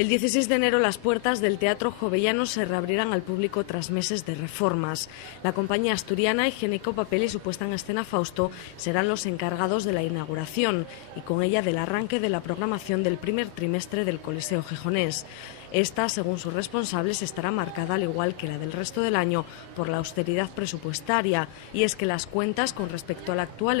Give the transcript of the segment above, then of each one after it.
El 16 de enero las puertas del Teatro Jovellanos se reabrirán al público tras meses de reformas. La compañía asturiana Higiénico Papel y su puesta en escena Fausto serán los encargados de la inauguración y con ella del arranque de la programación del primer trimestre del Coliseo gijonés. Esta, según sus responsables, estará marcada, al igual que la del resto del año, por la austeridad presupuestaria. Y es que las cuentas con respecto al actual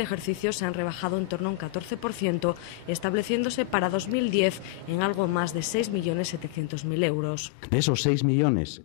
ejercicio se han rebajado en torno a un 14%, estableciéndose para 2010 en algo más de 6.700.000 euros. De esos 6 millones,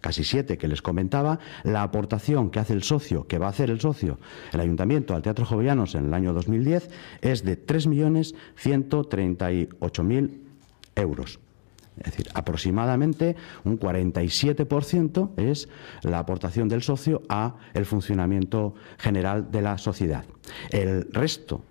casi 7 que les comentaba, la aportación que hace el socio, que va a hacer el socio, el Ayuntamiento, al Teatro Jovellanos en el año 2010, es de 3.138.000 euros. Es decir, aproximadamente un 47% es la aportación del socio a el funcionamiento general de la sociedad. El resto,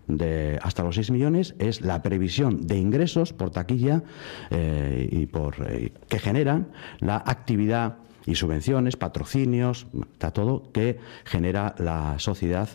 hasta los 6 millones, es la previsión de ingresos por taquilla que generan la actividad y subvenciones, patrocinios, está todo que genera la sociedad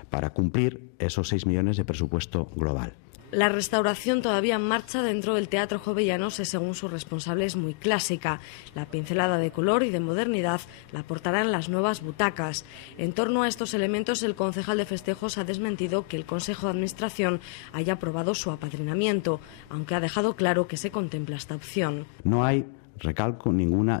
para cumplir esos 6 millones de presupuesto global. La restauración todavía en marcha dentro del Teatro Jovellanos es, según sus responsables, muy clásica. La pincelada de color y de modernidad la aportarán las nuevas butacas. En torno a estos elementos, el concejal de festejos ha desmentido que el Consejo de Administración haya aprobado su apadrinamiento, aunque ha dejado claro que se contempla esta opción. No hay, recalco, ninguna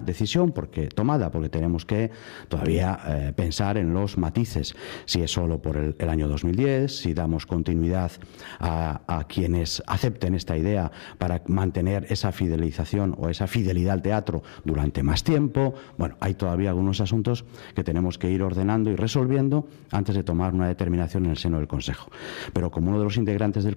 decisión tomada, porque tenemos que todavía pensar en los matices, si es solo por el año 2010, si damos continuidad a quienes acepten esta idea para mantener esa fidelización o esa fidelidad al teatro durante más tiempo. Bueno, hay todavía algunos asuntos que tenemos que ir ordenando y resolviendo antes de tomar una determinación en el seno del Consejo. Pero como uno de los integrantes del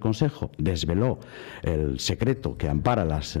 Consejo desveló el secreto que ampara las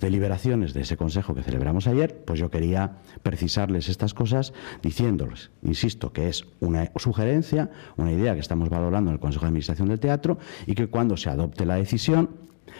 deliberaciones de ese Consejo que celebramos ayer, pues yo quería precisarles estas cosas diciéndoles, insisto, que es una sugerencia, una idea que estamos valorando en el Consejo de Administración del Teatro y que cuando se adopte la decisión,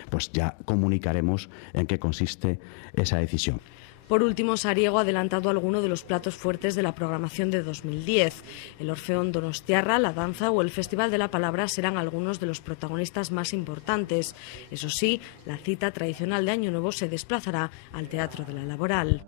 pues ya comunicaremos en qué consiste esa decisión. Por último, Sariego ha adelantado alguno de los platos fuertes de la programación de 2010. El Orfeón Donostiarra, la danza o el Festival de la Palabra serán algunos de los protagonistas más importantes. Eso sí, la cita tradicional de Año Nuevo se desplazará al Teatro de la Laboral.